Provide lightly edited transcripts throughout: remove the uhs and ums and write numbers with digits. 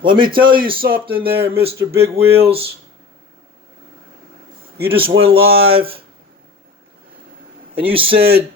Let me tell you something there, Mr. Big Wheels. You just went live and you said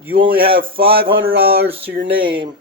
you only have $500 to your name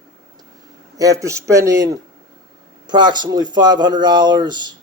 after spending approximately $500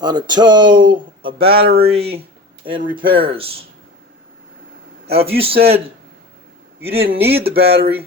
on a tow, a battery, and repairs. Now, if you said you didn't need the battery,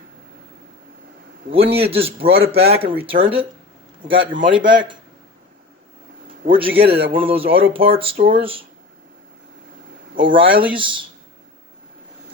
wouldn't you have just brought it back and returned it and got your money back? Where'd you get it? At one of those auto parts stores? O'Reilly's?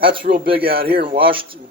That's real big out here in Washington.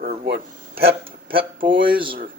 Or what, Pep Boys or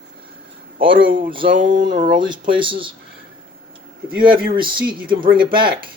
AutoZone or all these places. If you have your receipt, you can bring it back.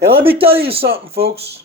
And let me tell you something, folks.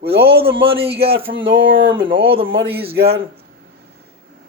With all the money he got from Norm and all the money he's gotten,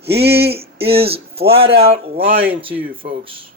he is flat out lying to you, folks.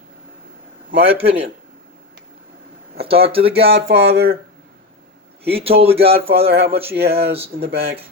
My opinion. I've talked to the Godfather. He told the Godfather how much he has in the bank.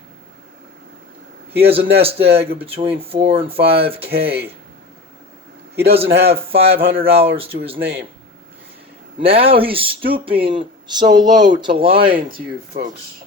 He has a nest egg of between 4 and 5K. He doesn't have $500 to his name. Now he's stooping so low to lying to you folks,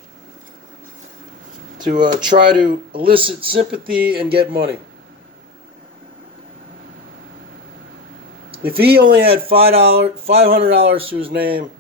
to try to elicit sympathy and get money. If he only had $500 to his name,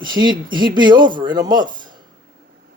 he'd be over in a month,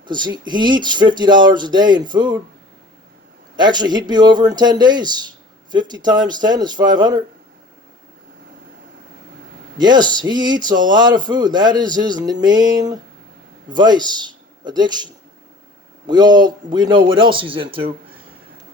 because he eats $50 a day in food. Actually, he'd be over in 10 days. 50 times 10 is 500. Yes, he eats a lot of food. That is his main vice, addiction. We know what else he's into,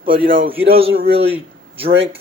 but he doesn't really drink.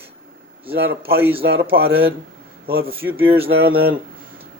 He's not a pothead. He'll have a few beers now and then,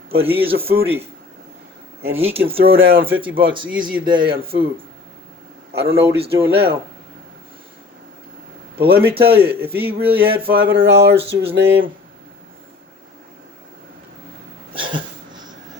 but he is a foodie, and he can throw down $50 easy a day on food. I don't know what he's doing now, but let me tell you, if he really had $500 to his name,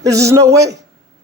there's just no way,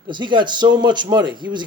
because he got so much money. He was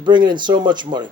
bringing in so much money.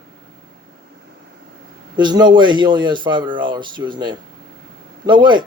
There's no way he only has $500 to his name. No way.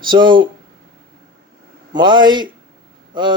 So, my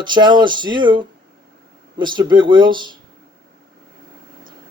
challenge to you, Mr. Big Wheels,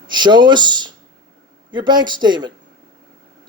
show us your bank statement.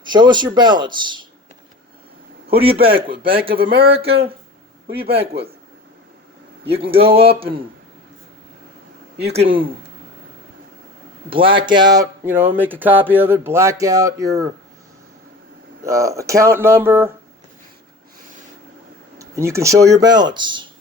Show us your balance. Who do you bank with? Bank of America? Who do you bank with? You can go up and you can black out, make a copy of it, black out your account number, and you can show your balance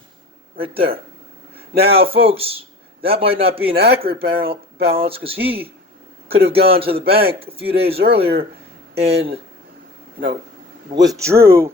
right there. Now, folks, that might not be an accurate balance, because he could have gone to the bank a few days earlier and, withdrew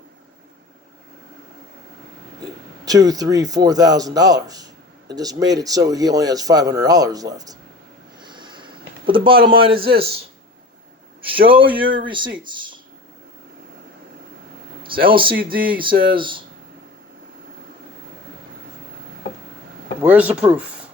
$2,000, $3,000, $4,000 and just made it so he only has $500 left. But the bottom line is this: show your receipts. This LCD says, where's the proof?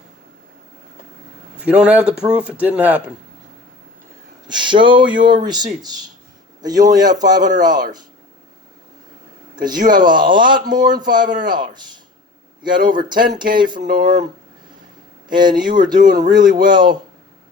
If you don't have the proof, it didn't happen. Show your receipts that you only have $500. Because you have a lot more than $500. You got over 10K from Norm, and you were doing really well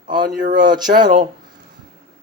on your channel.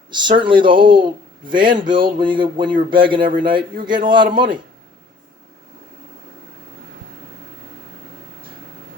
Certainly the whole van build, when you were begging every night, you were getting a lot of money.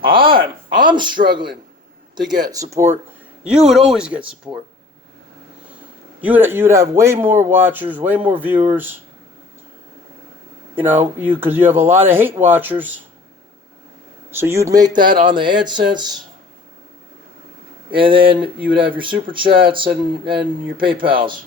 I'm struggling to get support. You would always get support. You would have way more watchers, way more viewers. Because you have a lot of hate watchers. So you'd make that on the AdSense, and then you would have your super chats and your PayPals.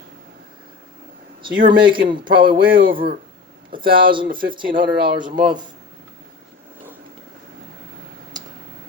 So you were making probably way over $1,000 to $1,500 a month,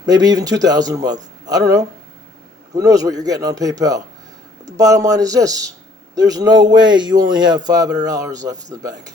maybe even $2,000 a month. I don't know. Who knows what you're getting on PayPal? But the bottom line is this: there's no way you only have $500 left in the bank.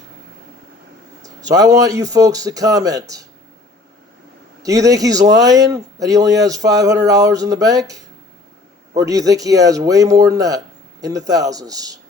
So I want you folks to comment. Do you think he's lying that he only has $500 in the bank? Or do you think he has way more than that? in the thousands.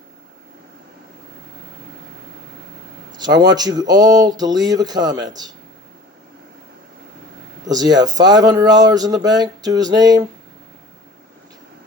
So I want you all to leave a comment. Does he have $500 in the bank to his name?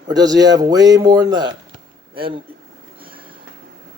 Or does he have way more than that? And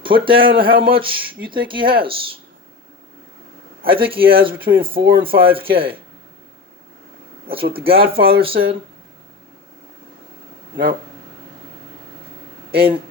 put down how much you think he has. I think he has between 4 and 5K. That's what the Godfather said. You know? And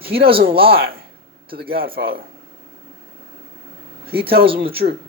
he doesn't lie to the Godfather. He tells him the truth.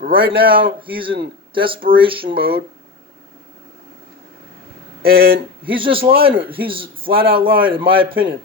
But right now, he's in desperation mode. And he's just lying. He's flat out lying, in my opinion.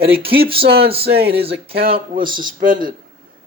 And he keeps on saying his account was suspended.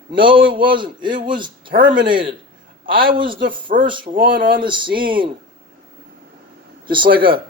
No, it wasn't. It was terminated. I was the first one on the scene. Just like a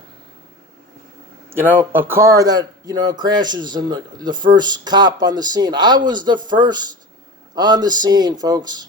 car that, crashes and the first cop on the scene. I was the first on the scene, folks.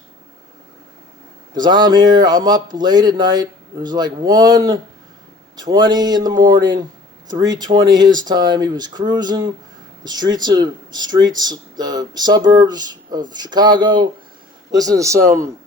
Because I'm here, I'm up late at night. It was like 1:20 in the morning, 3:20 his time. He was cruising the suburbs of Chicago, listening to some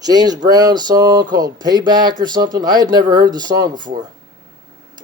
James Brown song called Payback or something. I had never heard the song before.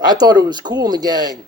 I thought it was Cool in the Gang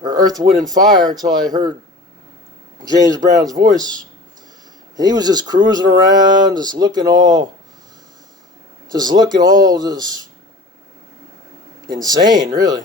or Earth, Wind and Fire until I heard James Brown's voice. And he was just cruising around, just looking all insane, really.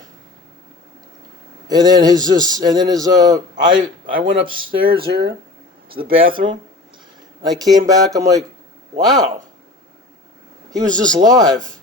And then I went upstairs here to the bathroom. I came back, I'm like, wow. He was just live.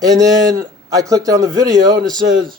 And then I clicked on the video and it said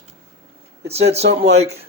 something like,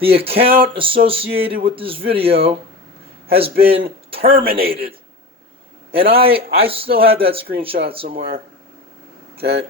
the account associated with this video has been terminated. And I still have that screenshot somewhere. Okay?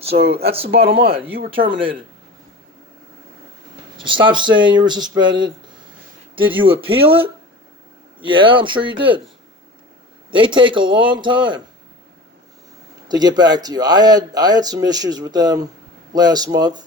So that's the bottom line. You were terminated. So stop saying you were suspended. Did you appeal it? Yeah, I'm sure you did. They take a long time to get back to you. I had some issues with them last month.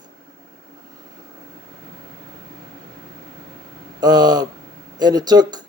And it took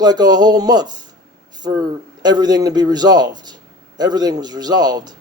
like a whole month for everything to be resolved. Everything was resolved.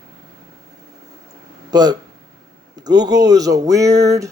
But Google is a weird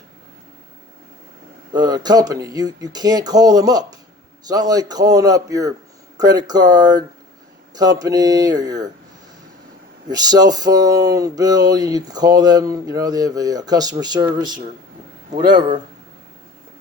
company. You can't call them up. It's not like calling up your credit card company or your cell phone bill. You can call them. They have a customer service or whatever.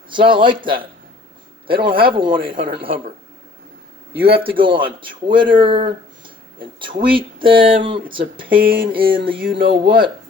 It's not like that. They don't have a 1-800 number. You have to go on Twitter and tweet them. It's a pain in the you-know-what.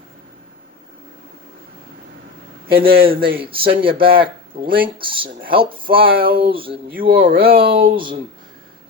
And then they send you back links and help files and URLs, and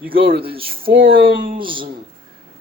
you go to these forums and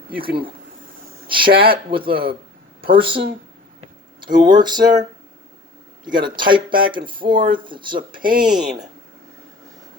you can chat with a person who works there. You got to type back and forth. It's a pain.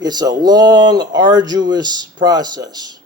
It's a long, arduous process.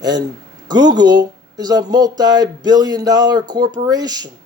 And Google is a multi-billion-dollar corporation.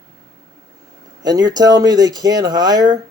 And you're telling me they can't hire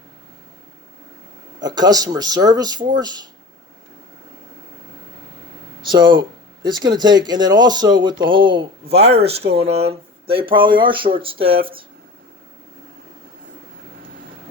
a customer service force? So it's going to take, and then also with the whole virus going on, they probably are short-staffed.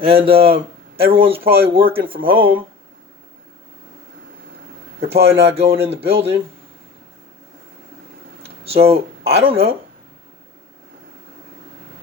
And everyone's probably working from home. They're probably not going in the building. So I don't know.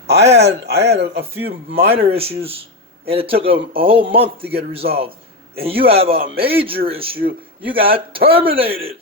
I had a few minor issues, and it took a whole month to get resolved. And you have a major issue. You got terminated.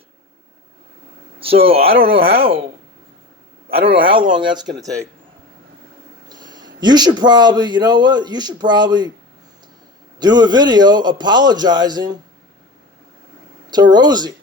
So I don't know how long that's going to take. You should probably, you know what? You should probably do a video apologizing to Rosie.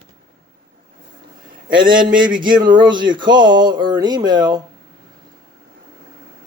And then maybe giving Rosie a call or an email,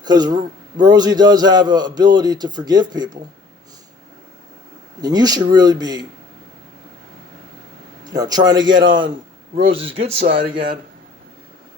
because Rosie does have an ability to forgive people. And you should really be, trying to get on Rosie's good side again,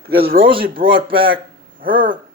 because Rosie brought back her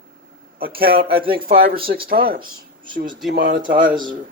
account, I think 5 or 6 times. She was demonetized, or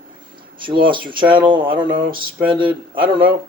she lost her channel, I don't know, suspended, I don't know.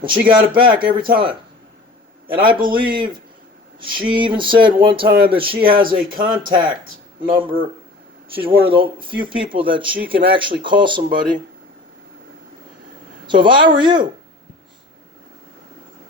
And she got it back every time. And I believe she even said one time that she has a contact number. She's one of the few people that she can actually call somebody. So if I were you,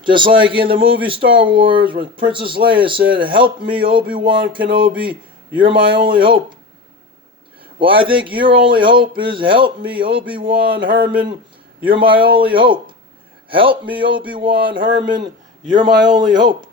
just like in the movie Star Wars when Princess Leia said, "Help me, Obi-Wan Kenobi, you're my only hope." Well, I think your only hope is, "Help me, Obi-Wan Herman, you're my only hope. Help me, Obi-Wan Herman, you're my only hope."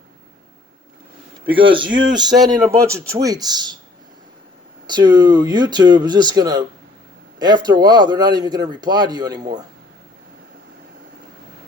Because you sending a bunch of tweets to YouTube is just going to, after a while, they're not even going to reply to you anymore.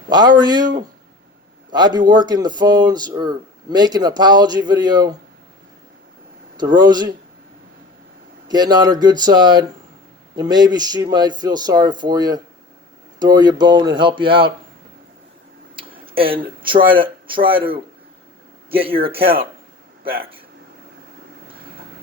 If I were you, I'd be working the phones or making an apology video to Rosie, getting on her good side, and maybe she might feel sorry for you, throw you a bone and help you out, and try to get your account back.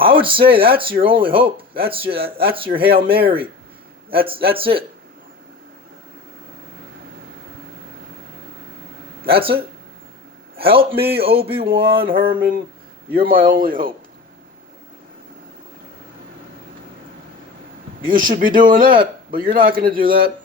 I would say that's your only hope. That's your Hail Mary. That's it. That's it. Help me, Obi-Wan Herman. You're my only hope. You should be doing that, but you're not going to do that.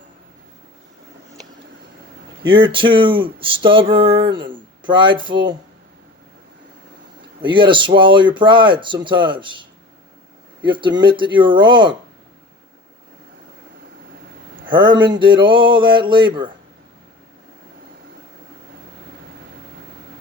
You're too stubborn and prideful. You got to swallow your pride sometimes. You have to admit that you were wrong. Herman did all that labor,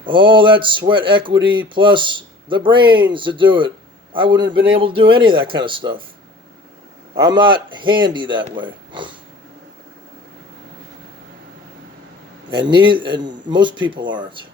all that sweat equity, plus the brains to do it. I wouldn't have been able to do any of that kind of stuff. I'm not handy that way. And most people aren't.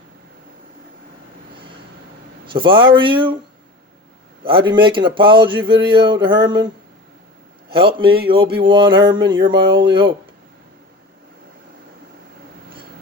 So if I were you, I'd be making an apology video to Herman. Help me, Obi-Wan Herman, you're my only hope.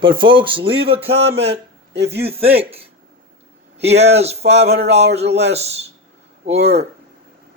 But folks, leave a comment if you think he has $500 or less, or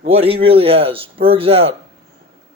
what he really has. Bergs out.